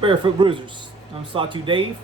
Barefoot Bruisers. I'm Sawtooth Dave.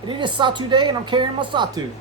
And it is Sawtooth Day, and I'm carrying my sawtooth.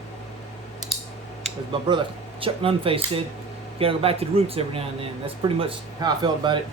As my brother Chuck Nunface said, you gotta go back to the roots every now and then. That's pretty much how I felt about it.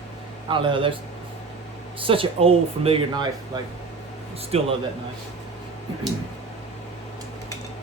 I don't know, that's such an old, familiar knife. Like, still love that knife.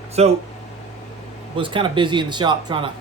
So, was kind of busy in the shop trying to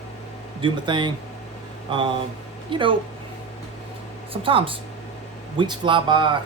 do my thing. You know, sometimes weeks fly by,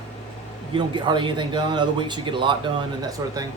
you don't get hardly anything done. Other weeks you get a lot done and that sort of thing.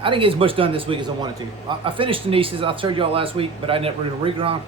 I didn't get as much done this week as I wanted to. I finished Denise's, I showed y'all last week, but I never did a regrind.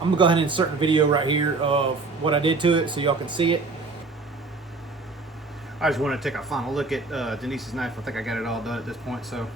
I'm gonna go ahead and insert a video right here of what I did to it so y'all can see it. I just want to take a final look at Denise's knife. I think I got it all done at this point. So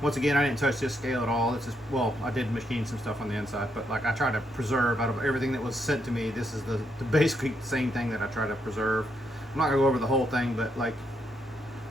once again, I didn't touch this scale at all. This is, well, I did machine some stuff on the inside, but like I tried to preserve out of everything that was sent to me. This is the basically same thing that I try to preserve. I'm not gonna go over the whole thing, but like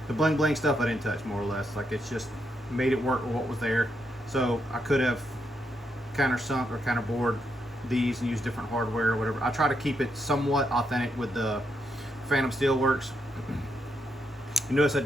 the bling bling stuff I didn't touch, more or less. Like, it's just made it work with what was there. So I could have countersunk or counterbored these and used different hardware or whatever. I try to keep it somewhat authentic with the Phantom Steelworks. You notice I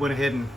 went ahead and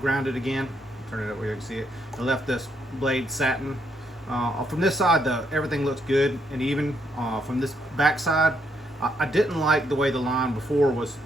ground it again. Turn it up where you can see it. I left this blade satin. From this side, everything looks good and even. From this back side, I didn't like the way the line before was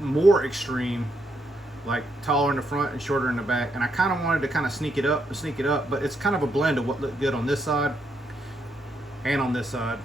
more extreme, like taller in the front and shorter in the back, and I kind of wanted to kind of sneak it up, but it's kind of a blend of what looked good on this side and on this side.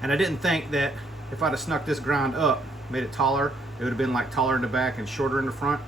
And I didn't think that if I'd have snuck this grind up, made it taller, it would have been like taller in the back and shorter in the front.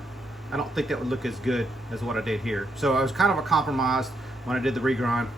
I don't think that would look as good as what I did here. So I was kind of a compromise when I did the regrind.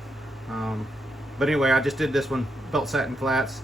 But anyway, I just did this one, belt satin flats.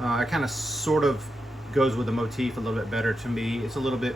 It kind of sort of goes with the motif a little bit better to me. It's a little bit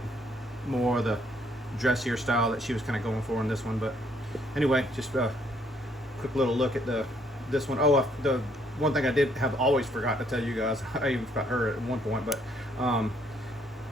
more the dressier style that she was kind of going for in this one. But anyway, just a quick little look at this one. Oh, the one thing I did have always forgot to tell you guys, I even forgot her at one point, but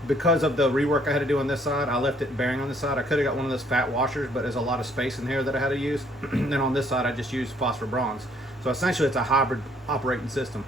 because of the rework I had to do on this side, I left it bearing on this side. I could have got one of those fat washers, but there's a lot of space in here that I had to use. And then on this side, I just used phosphor bronze. So essentially, it's a hybrid operating system.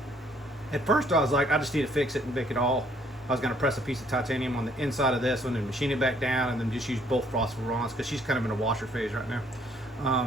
At first, I was like, I just need to fix it and make it all. I was going to press a piece of titanium on the inside of this one and machine it back down, and then just use both phosphor bronze, because she's kind of in a washer phase right now.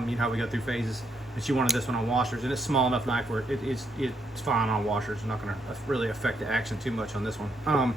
You know how we go through phases. And she wanted this one on washers, and it's small enough knife where it's fine on washers. It's not going to really affect the action too much on this one.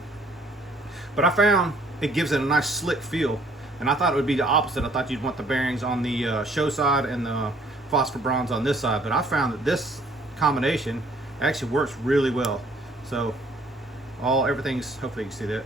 But I found it gives it a nice slick feel, and I thought it would be the opposite. I thought you'd want the bearings on the show side and the phosphor bronze on this side, but I found that this combination actually works really well. So everything's, hopefully you can see that,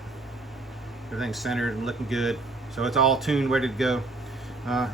everything's centered and looking good. So it's all tuned, ready to go.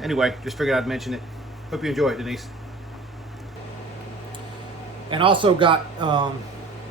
Anyway, just figured I'd mention it. Hope you enjoy it, Denise. And also got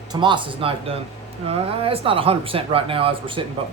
Tomas's knife done. It's not 100% right now as we're sitting, but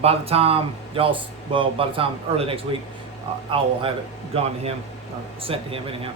by the time by the time early next week, I will have it gone to him, sent to him anyhow.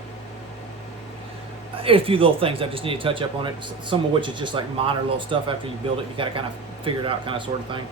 A few little things I just need to touch up on it, some of which is just like minor little stuff. After you build it, you gotta kind of figure it out, kind of sort of thing.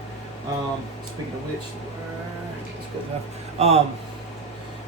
Speaking of which, that's good enough.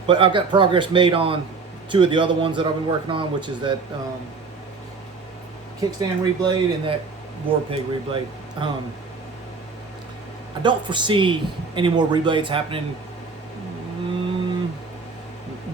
But I've got progress made on two of the other ones that I've been working on, which is that kickstand reblade and that war pig reblade. I don't foresee any more reblades happening,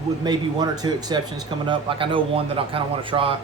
with maybe one or two exceptions coming up. Like, I know one that I kind of want to try.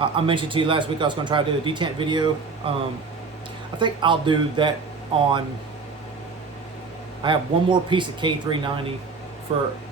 I mentioned to you last week I was going to try to do a detent video. I think I'll do that on. I have one more piece of K390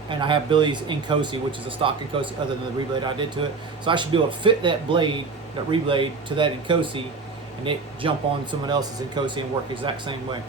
and I have Billy's Inkosi, which is a stock Inkosi other than the reblade I did to it. So I should be able to fit that reblade to that Inkosi, and it jump on someone else's Inkosi and work the exact same way.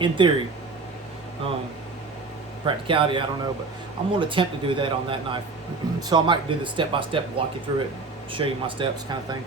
In theory. Practicality, I don't know, but I'm going to attempt to do that on that knife. So I might do the step-by-step, walk you through it, show you my steps kind of thing.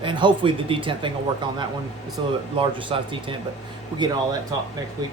And hopefully the detent thing will work on that one. It's a little bit larger size detent, but we'll get all that talk next week.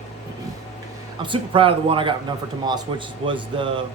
I'm super proud of the one I got done for Tomas, which was the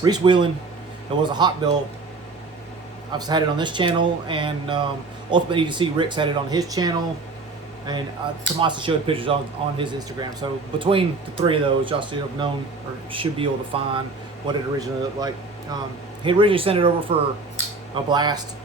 Reese Wheelan. It was a hot build. I've had it on this channel, and Ultimate EDC Rick's had it on his channel. And Tomas showed pictures on his Instagram. So between the three of those, y'all should have known or should be able to find what it originally looked like. He originally sent it over for a blast,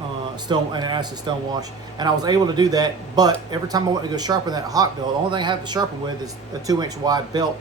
an acid stone wash, and I was able to do that. But every time I went to go sharpen that hot bill, the only thing I have to sharpen with is a 2-inch wide belt.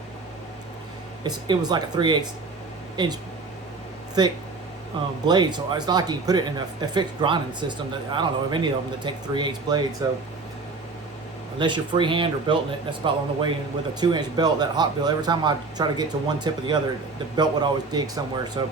It was like a 3/8 inch thick blade, so it's not like you can put it in a fixed grinding system. I don't know of any of them that take 3/8 blades. So unless you're freehand or belting it, that's about the only way. And with a 2-inch belt, that hot bill, every time I try to get to one tip or the other, the belt would always dig somewhere. So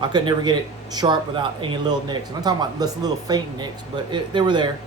I could never get it sharp without any little nicks. And I'm talking about this little faint nicks, but they were there.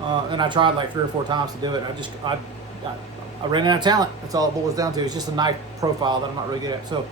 And I tried like 3 or 4 times to do it. I ran out of talent. That's all it boils down to. It's just a knife profile that I'm not really good at. So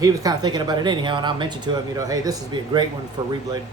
he was kind of thinking about it anyhow, and I mentioned to him, you know, hey, this would be a great one for Reblade.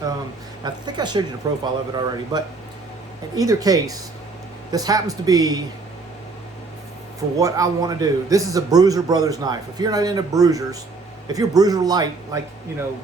I think I showed you the profile of it already, but in either case, this happens to be for what I want to do. This is a Bruiser Brothers knife. If you're not into bruisers, if you're bruiser light, like, you know,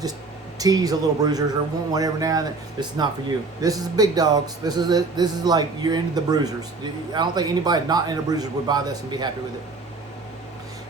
just tease a little bruisers or want one every now and then, this is not for you. This is big dogs. This is like you're into the bruisers. I don't think anybody not into bruisers would buy this and be happy with it.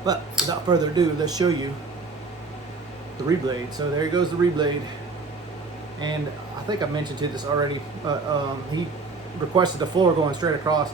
But without further ado, let's show you the Reblade. So there goes the Reblade. And I think I mentioned to this already. He requested the floor going straight across.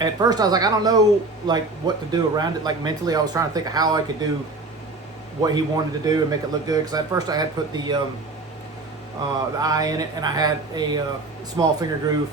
At first I was like, I don't know like what to do around it. Like mentally I was trying to think of how I could do what he wanted to do and make it look good. Because at first I had put the eye in it, and I had a small finger groove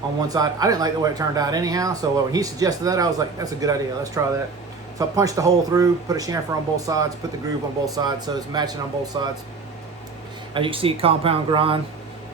on one side. I didn't like the way it turned out anyhow. So when he suggested that, I was like, that's a good idea. Let's try that. So I punched the hole through, put a chamfer on both sides, put the groove on both sides, so it's matching on both sides. As you can see, compound grind.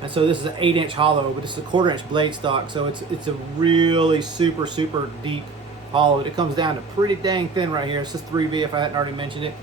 And so this is an 8-inch hollow, but it's a 1/4-inch blade stock, so it's a really super deep hollow. It comes down to pretty dang thin right here. It's just 3V if I hadn't already mentioned it.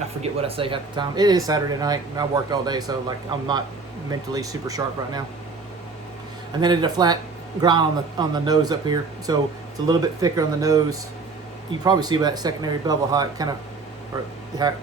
I forget what I say half the time. It is Saturday night, and I worked all day, so like I'm not mentally super sharp right now. And then it did a flat grind on the nose up here, so it's a little bit thicker on the nose. You probably see by that secondary bevel how it kind of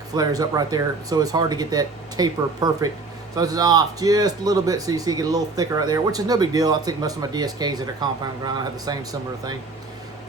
flares up right there. So it's hard to get that taper perfect. So it's off just a little bit, so you see it get a little thicker right there, which is no big deal. I think most of my DSKs that are compound grind have the same similar thing.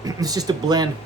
It's just a blend.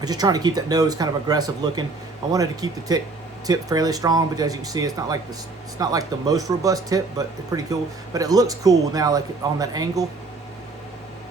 I'm just trying to keep that nose kind of aggressive looking. I wanted to keep the tip fairly strong, but as you can see, it's not like this. It's not like the most robust tip, but it's pretty cool. But it looks cool now, like on that angle.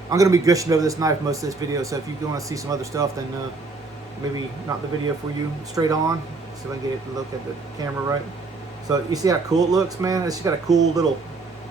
I'm going to be gushing over this knife most of this video, so if you want to see some other stuff, then maybe not the video for you straight on. See if I can get it to look at the camera right. So you see how cool it looks, man? It's just got a cool little,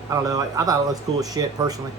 I don't know, I thought it looks cool as shit, personally.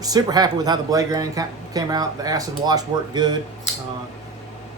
Super happy with how the blade grain came out. The acid wash worked good.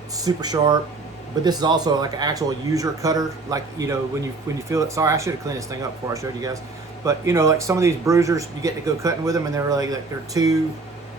Super sharp. But this is also like an actual user cutter. Like, you know, when you feel it. Sorry, I should have cleaned this thing up before I showed you guys. But you know, like some of these bruisers, you get to go cutting with them, and they're like they're too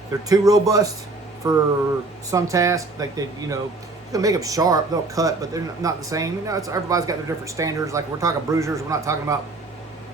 robust for some tasks. Like they, you know, you can make them sharp, they'll cut, but they're not the same. You know, everybody's got their different standards. Like we're talking bruisers, we're not talking about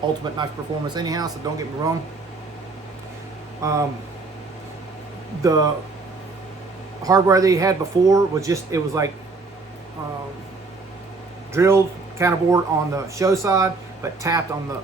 ultimate knife performance anyhow. So don't get me wrong. The hardware they had before was just, it was like drilled counterbore on the show side, but tapped on the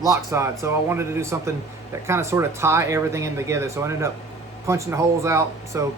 lock side. So I wanted to do something that kind of sort of tie everything in together. So I ended up punching the holes out. So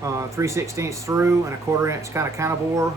3/16 through and a 1/4-inch kind of counterbore.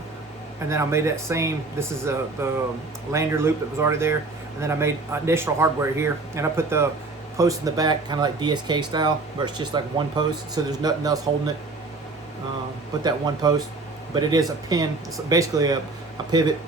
And then I made that same, this is the lanyard loop that was already there. And then I made additional hardware here. And I put the post in the back, kind of like DSK style, where it's just like one post. So there's nothing else holding it. Put that one post. But it is a pin. It's basically a pivot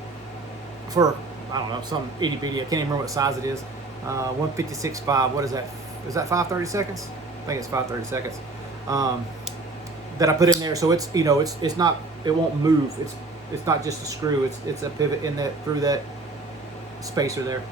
for, I don't know, some itty bitty. I can't even remember what size it is. 156.5. What is that? Is that 530 seconds? I think it's 530 seconds. That I put in there, so it's, you know, it's not, it won't move. It's not just a screw. It's a pivot in that, through that spacer there.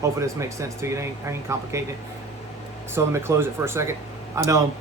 Hopefully this makes sense to you. I ain't complicated. So let me close it for a second. I know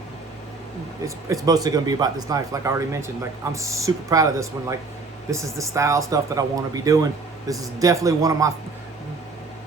it's mostly going to be about this knife, like I already mentioned. Like I'm super proud of this one. Like this is the style stuff that I want to be doing. This is definitely one of my,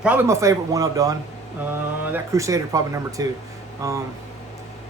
probably my favorite one I've done. That Crusader probably number 2.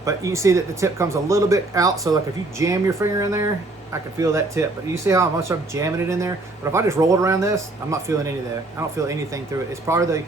But you can see that the tip comes a little bit out. So like if you jam your finger in there, I can feel that tip. But you see how much I'm jamming it in there? But if I just roll it around this, I'm not feeling any of that. I don't feel anything through it. It's probably the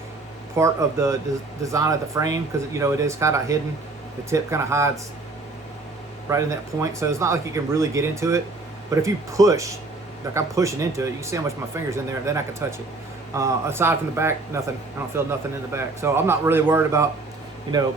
part of the design of the frame, because you know it is kind of hidden. The tip kind of hides right in that point, so it's not like you can really get into it. But if you push, like I'm pushing into it. You can see how much my finger's in there, then I can touch it. Aside from the back, nothing. I don't feel nothing in the back. So I'm not really worried about, you know,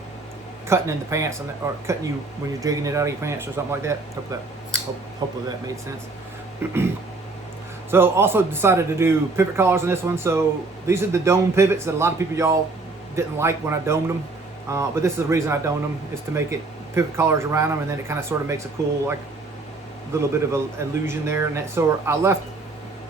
cutting in the pants or cutting you when you're digging it out of your pants or something like that. Hopefully that made sense. So also decided to do pivot collars on this one. So these are the dome pivots that a lot of people y'all didn't like when I domed them. But this is the reason I domed them, is to make it pivot collars around them, and then it kind of sort of makes a cool, like, little bit of an illusion there. And that, so I left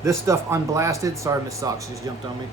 this stuff unblasted. Sorry, Miss Socks just jumped on me.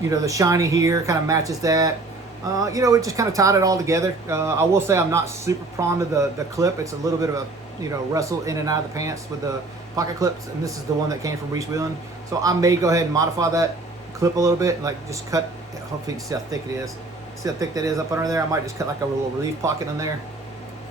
You know, the shiny here kind of matches that. You know, it just kind of tied it all together. I will say I'm not super fond of the clip. It's a little bit of a, you know, wrestle in and out of the pants with the pocket clips, and this is the one that came from Reese Wheeling. So I may go ahead and modify that clip a little bit, and like just cut. Hopefully you can see how thick it is. See how thick that is up under there? I might just cut like a little relief pocket in there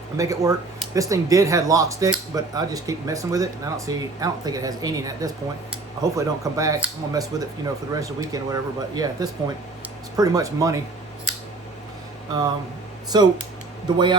and make it work. This thing did have lock stick, but I just keep messing with it, and I don't think it has any at this point. Hopefully I don't come back. I'm gonna mess with it, you know, for the rest of the weekend or whatever. But yeah, at this point, it's pretty much money. So the way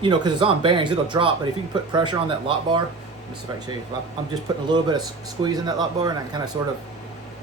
you know, because it's on bearings, it'll drop. But if you can put pressure on that lock bar, let me see if I can show you. I'm just putting a little bit of squeeze in that lock bar, and I can kind of sort of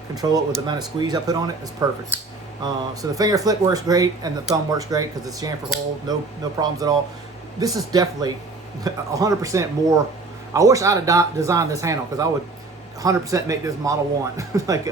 control it with the amount of squeeze I put on it. It's perfect. So the finger flip works great, and the thumb works great because it's chamfer hole. No problems at all. This is definitely 100% more. I wish I'd have designed this handle, because I would 100% make this Model 1. Like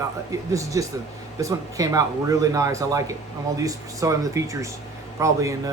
this is just this one came out really nice. I like it. I'm gonna use some of the features probably in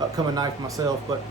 upcoming knife myself, but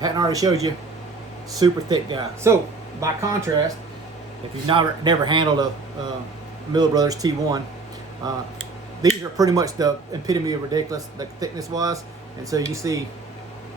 hadn't already showed you. Super thick guy. So by contrast, if you've never handled a Miller Brothers T1, these are pretty much the epitome of ridiculous, like thickness wise. And so you see,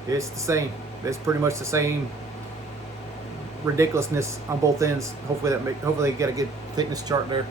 it's the same. It's pretty much the same ridiculousness on both ends. Hopefully you get a good thickness chart there.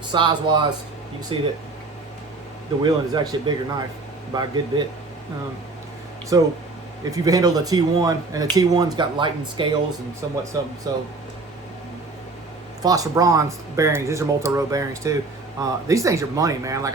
Size wise, you can see that the Wheeling is actually a bigger knife by a good bit. So if you've handled a T1, and the T1's got lightened scales and somewhat something, so phosphor bronze bearings, these are multi-row bearings too. These things are money, man. Like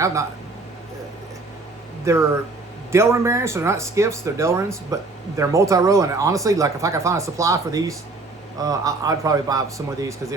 they're Delrin bearings, so they're not skiffs, they're Delrins, but they're multi-row, and honestly, like if I could find a supply for these, I'd probably buy some of these, because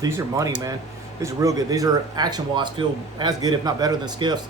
these are money, man. These are real good. These are action-wise feel as good, if not better, than skiffs.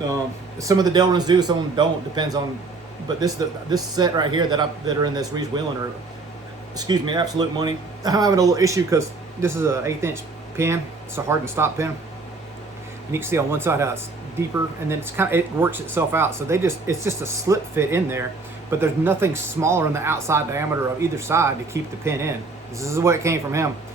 Some of the Delrins do, some of them don't. Depends on. But this set right here that are in this Reese Wheeling are, excuse me, absolute money. I'm having a little issue because this is an 1/8 inch pin. It's a hardened stop pin, and you can see on one side how it's deeper, and then it works itself out. So it's just a slip fit in there, but there's nothing smaller in the outside diameter of either side to keep the pin in. This is what it came from him.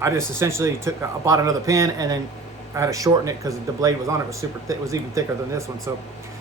I just essentially I bought another pin, and then I had to shorten it because the blade was on it was super thick. It was even thicker than this one. So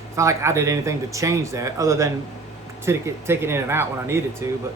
it's not like I did anything to change that, other than take it in and out when I needed to. But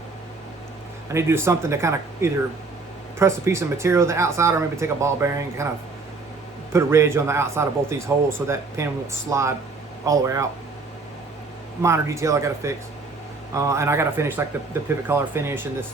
I need to do something to kind of either press a piece of material on the outside, or maybe take a ball bearing and kind of put a ridge on the outside of both these holes so that pin won't slide all the way out. Minor detail I got to fix. And I got to finish like the pivot collar finish, and this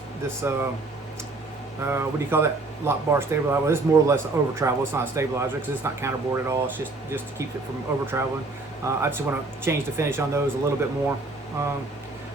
what do you call that lock bar stabilizer? Well, it's more or less over travel. It's not a stabilizer because it's not counterboard at all. It's just to keep it from over traveling. I just want to change the finish on those a little bit more.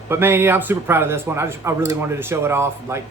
But man, yeah, I'm super proud of this one. I really wanted to show it off. Like,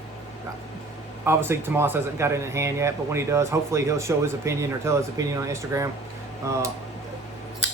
obviously Tomas hasn't got it in hand yet, but when he does, hopefully he'll show his opinion or tell his opinion on Instagram.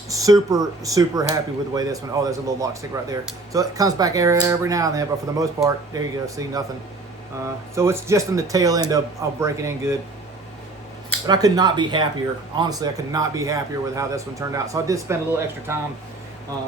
Super happy with the way this one. Oh, there's a little lock stick right there. So it comes back every now and then, but for the most part, there you go. See, nothing. So it's just in the tail end of breaking in good. But I could not be happier. Honestly, I could not be happier with how this one turned out. So I did spend a little extra time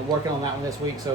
working on that one this week. So,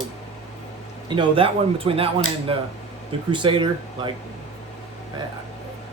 you know, that one, between that one and the Crusader, like,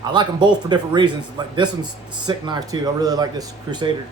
I like them both for different reasons. Like, this one's a sick knife too. I really like this Crusader.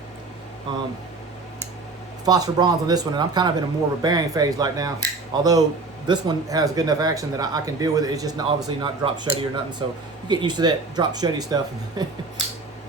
Phosphor bronze on this one, and I'm kind of in a more of a bearing phase right now. Although this one has good enough action that I can deal with it. It's just obviously not drop shutty or nothing. So you get used to that drop shutty stuff,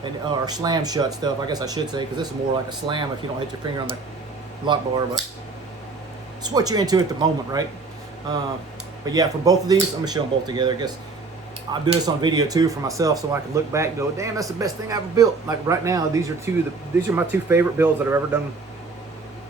and or slam shut stuff, I guess I should say, because this is more like a slam if you don't hit your finger on the lock bar. But it's what you're into at the moment, right? But yeah, for both of these, I'm gonna show them both together. I guess I'll do this on video too for myself, so I can look back and go, damn, that's the best thing I ever built. Like right now, these are my two favorite builds that I've ever done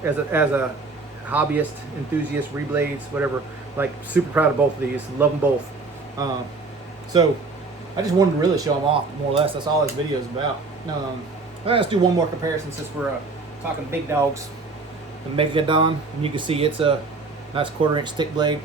as a hobbyist, enthusiast, Reblades, whatever. Like, super proud of both of these. Love them both. So I just wanted to really show them off, more or less. That's all this video is about. Let's do one more comparison since we're talking big dogs. The Megalodon, and you can see it's a nice 1/4 inch stick blade.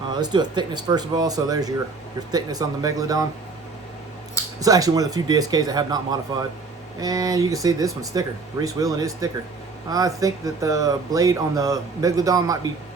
Let's do a thickness first of all. So there's your thickness on the Megalodon. It's actually one of the few DSKs I have not modified. And you can see this one's thicker. Reese wheeling is thicker. I think that the blade on the Megalodon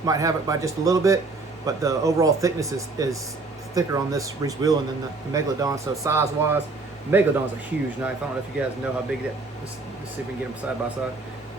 might have it by just a little bit, but the overall thickness is thicker on this Reese wheeling than the Megalodon. So size wise, Megalodon's a huge knife. I don't know if you guys know how big that. Let's see if we can get them side by side.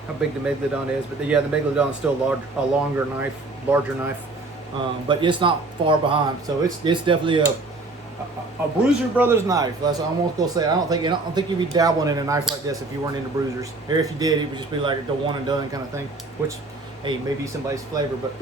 How big the Megalodon is, but yeah, the Megalodon is still a longer knife, larger knife, but it's not far behind. So it's definitely a Bruiser Brothers knife. That's what I'm almost gonna say. I don't think you'd be dabbling in a knife like this if you weren't into Bruisers. Or if you did, it would just be like the one and done kind of thing. Which, hey, maybe somebody's flavor, but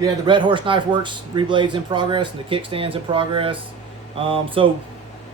yeah, the Red Horse Knife Works Reblade's in progress, and the kickstand's in progress. So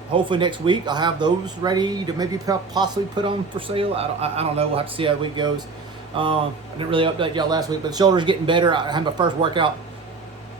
hopefully next week I'll have those ready to maybe possibly put on for sale. I don't know. We'll have to see how the week goes. I didn't really update y'all last week, but the shoulder's getting better. I had my first workout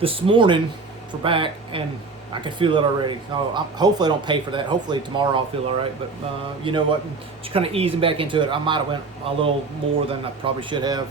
this morning for back, and I can feel it already. Hopefully I don't pay for that. Hopefully tomorrow I'll feel all right. But you know what? Just kind of easing back into it. I might have went a little more than I probably should have,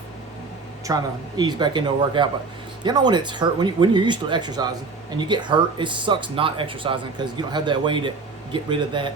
trying to ease back into a workout. But you know, when it's hurt, when you're used to exercising and you get hurt, it sucks not exercising because you don't have that way to get rid of that.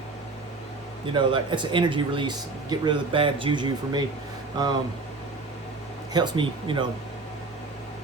You know, like it's an energy release. Get rid of the bad juju for me. Helps me, you know,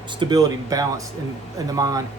stability and balance in the mind.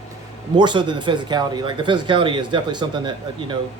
More so than the physicality. Like the physicality is definitely something that you know,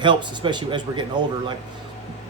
helps, especially as we're getting older. Like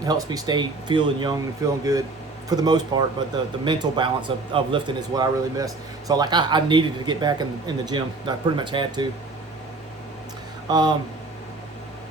helps me stay feeling young and feeling good for the most part. But the mental balance of lifting is what I really miss. So like I needed to get back in the gym. I pretty much had to.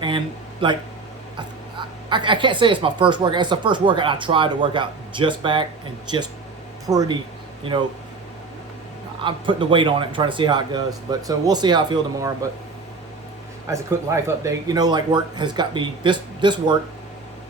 And like I can't say it's my first workout. It's the first workout I tried to work out just back and just pretty, you know. I'm putting the weight on it and trying to see how it goes. But so we'll see how I feel tomorrow. But as a quick life update, you know, like work has got me, this work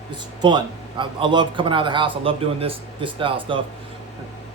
is fun. I love coming out of the house. I love doing this style stuff.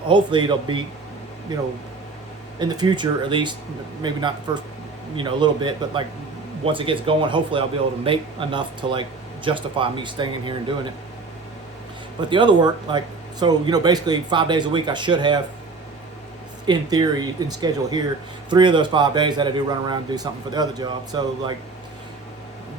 Hopefully it'll be, you know, in the future at least, maybe not the first, you know, a little bit, but like once it gets going, hopefully I'll be able to make enough to like justify me staying here and doing it. But the other work, like, so, you know, basically 5 days a week I should have, in theory, in schedule here. 3 of those 5 days that I do run around and do something for the other job. So like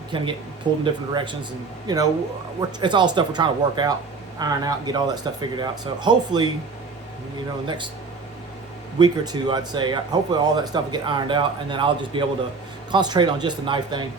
kind of get pulled in different directions, and you know, it's all stuff we're trying to work out, iron out, and get all that stuff figured out. So hopefully, you know, next week or two, I'd say, hopefully all that stuff will get ironed out, and then I'll just be able to concentrate on just the knife thing.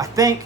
I think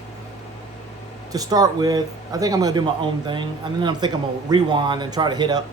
to start with, I think I'm going to do my own thing, and then I'm thinking I'm going to rewind and try to hit up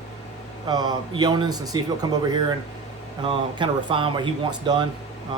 Jonas and see if he'll come over here and kind of refine what he wants done,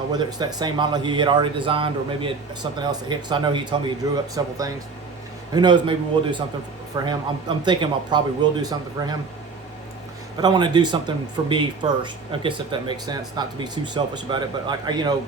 whether it's that same model he had already designed or maybe something else that hit, because I know he told me he drew up several things. Who knows, maybe we'll do something for him. I'm thinking I probably will do something for him, but I want to do something for me first, I guess, if that makes sense, not to be too selfish about it. But like, you know,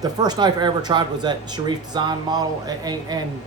the first knife I ever tried was that Sharif design model, and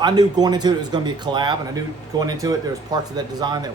I knew going into it was going to be a collab, and I knew going into it there was parts of that design that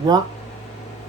weren't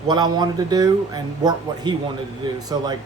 what I wanted to do and weren't what he wanted to do. So like,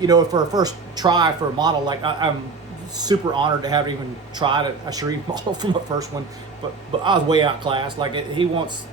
you know, for a first try for a model, like I'm super honored to have even tried a Sharif model from the first one, but I was way outclassed. Like he wants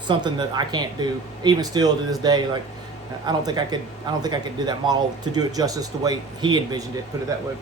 something that I can't do, even still to this day. Like I don't think I could do that model to do it justice the way he envisioned it, put it that way.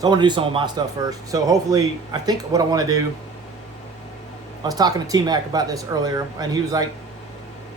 So I want to do some of my stuff first. So hopefully, I think what I want to do, I was talking to T-Mac about this earlier, and he was like,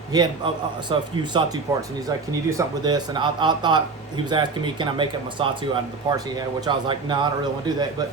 he had a few Sawtooth parts, and he's like, can you do something with this? And I thought he was asking me, can I make up my Sawtooth out of the parts he had, which I was like, no, I don't really want to do that. But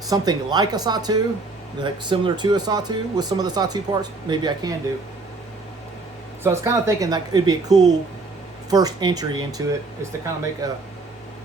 something like a Sawtooth, like similar to a Sawtooth with some of the Sawtooth parts, maybe I can do. So I was kind of thinking that it'd be a cool first entry into it, is to kind of make a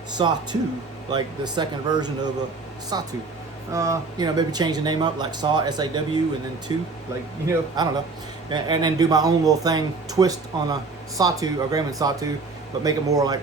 Sawtooth, like the second version of a Sawtooth. You know, maybe change the name up, like Saw, S-A-W, and then two, like, you know, I don't know. And then do my own little thing, twist on a Sawtooth, or Grayman Sawtooth, but make it more like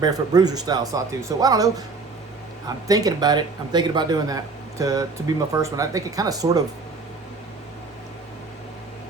Barefoot Bruiser style Sawtooth. So I don't know. I'm thinking about it. I'm thinking about doing that to be my first one. I think it kind of sort of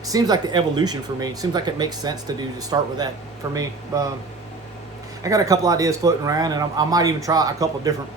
seems like the evolution for me. It seems like it makes sense to start with that for me. I got a couple ideas floating around, and I might even try a couple of different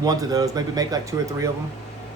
ones of those. Maybe make like 2 or 3 of them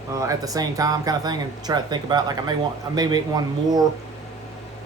at the same time, kind of thing, and try to think about like I may make one more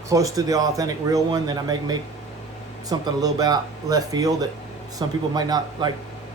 close to the authentic real one, then I may make something a little bit left field that some people might not like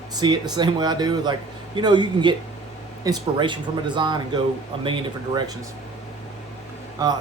see it the same way I do. Like, you can get inspiration from a design and go a million different directions.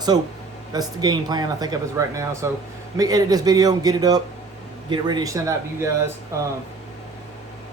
So that's the game plan I think of as right now. So let me edit this video and get it up, get it ready to send out to you guys.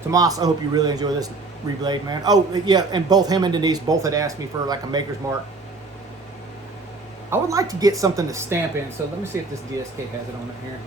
Tomas, I hope you really enjoy this Reblade, man. Oh yeah, and both him and Denise both had asked me for like a maker's mark. I would like to get something to stamp in, so let me see if this DSK has it on it here.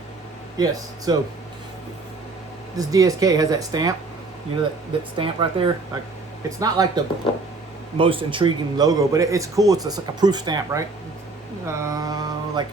Yes, so this DSK has that stamp, that stamp right there. Like, it's not like the most intriguing logo, but it's cool. It's like a proof stamp, right? Like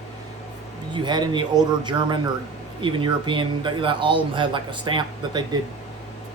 you had in the older German or even European, all of them had like a stamp that they did.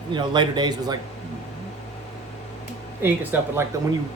Later days was like ink and stuff, but like when you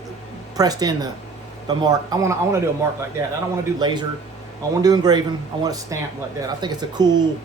pressed in the mark, I want to do a mark like that. I don't want to do laser. I want to do engraving. I want a stamp like that. I think it's a cool.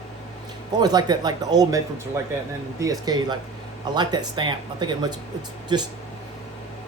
I've always liked that. Like the old Medfords are like that, and then DSK, like I like that stamp. I think it's just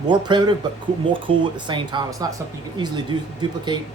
more primitive, but more cool at the same time. It's not something you can easily duplicate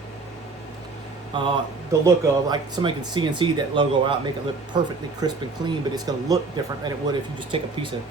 the look of. Like somebody can CNC that logo out, make it look perfectly crisp and clean, but it's going to look different than it would if you just take a piece of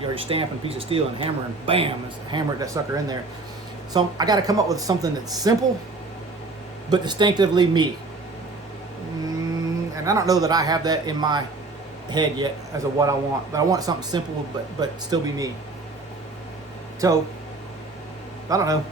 your stamp and piece of steel and hammer and bam, hammer that sucker in there. So I got to come up with something that's simple, but distinctively me. And I don't know that I have that in my head yet as of what I want, but I want something simple, but still be me. So, I don't know.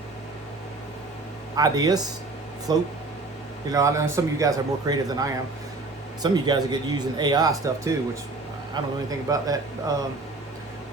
Ideas float. I know some of you guys are more creative than I am. Some of you guys are good using AI stuff too, which I don't know anything about that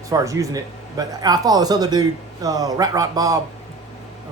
as far as using it. But I follow this other dude, Rat Rod Bob.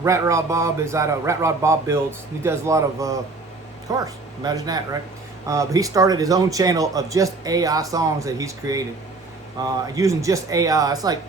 Rat Rod Bob is out of Rat Rod Bob Builds. He does a lot of cars. Imagine that, right? But he started his own channel of just AI songs that he's created, using just AI. It's like,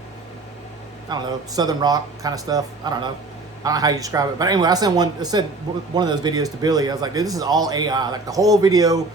I don't know, Southern rock kind of stuff. I don't know how you describe it. But anyway, I said one of those videos to Billy. I was like, dude, this is all AI. Like the whole video,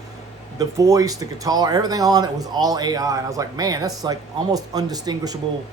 the voice, the guitar, everything on it was all AI. And I was like, man, that's like almost undistinguishable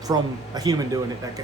from a human doing it. Like,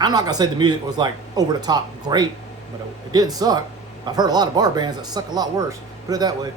I'm not gonna say the music was like over the top great, but it didn't suck. I've heard a lot of bar bands that suck a lot worse. Put it that way.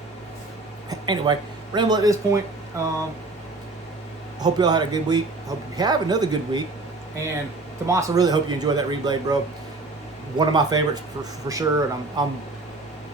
Anyway, ramble at this point. Hope y'all had a good week. Hope you have another good week. And Tomas, I really hope you enjoyed that Reblade, bro. One of my favorites for sure. And I'm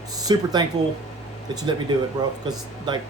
super thankful that you let me do it, bro. Because like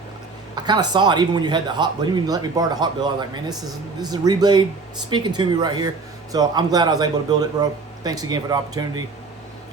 I kind of saw it even when you had when you let me borrow the hot bill. I was like, man, this is Reblade speaking to me right here. So I'm glad I was able to build it, bro. Thanks again for the opportunity.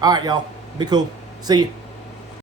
All right, y'all. Be cool. See you.